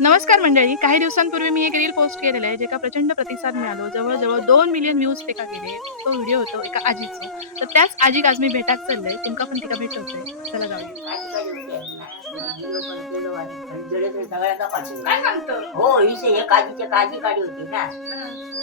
नमस्कार मंडळी. काही दिवसांपूर्वी मी एक रील पोस्ट केलेलं आहे, जेका प्रचंड प्रतिसाद मिळालो. जवळ-जवळ 2 मिलियन व्ह्यूज तेका गेले. तो व्हिडिओ होतो एका आजीचो. तर त्याच आजीक आज मी भेटाक चाललंय. तुमका पण तिका भेटवते. चला जाऊया. व्हिडिओ पण केलो आणि धडे सगळ्यांना पाठवलं. काय सांगतो? हो ही से एक आजीची काळजी काढी होती ना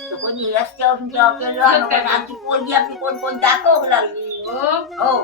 तर कोणी रस्त्यावरून जेव्हा केलं आणि आमची पोरगी आपली कोण कोण दाखवू लागली. हो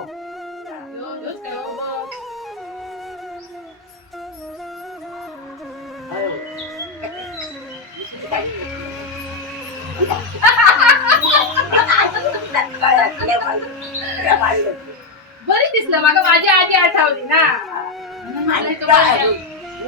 बरी दिसलं मागा माझी आजी आठवली ना.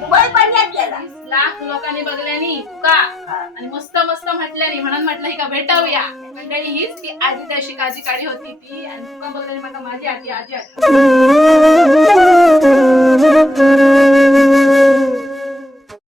मोबाईल पाण्यात गेला. लाख लोकांनी बघल्यानी तुका आणि मस्त मस्त म्हटल्यानी म्हणून म्हटलं ही का भेटावूया. मंडळी हीच ती आजी तशी काळजी काढी होती ती आणि तुका बघल्यानी मागा माझी आजी आठवली.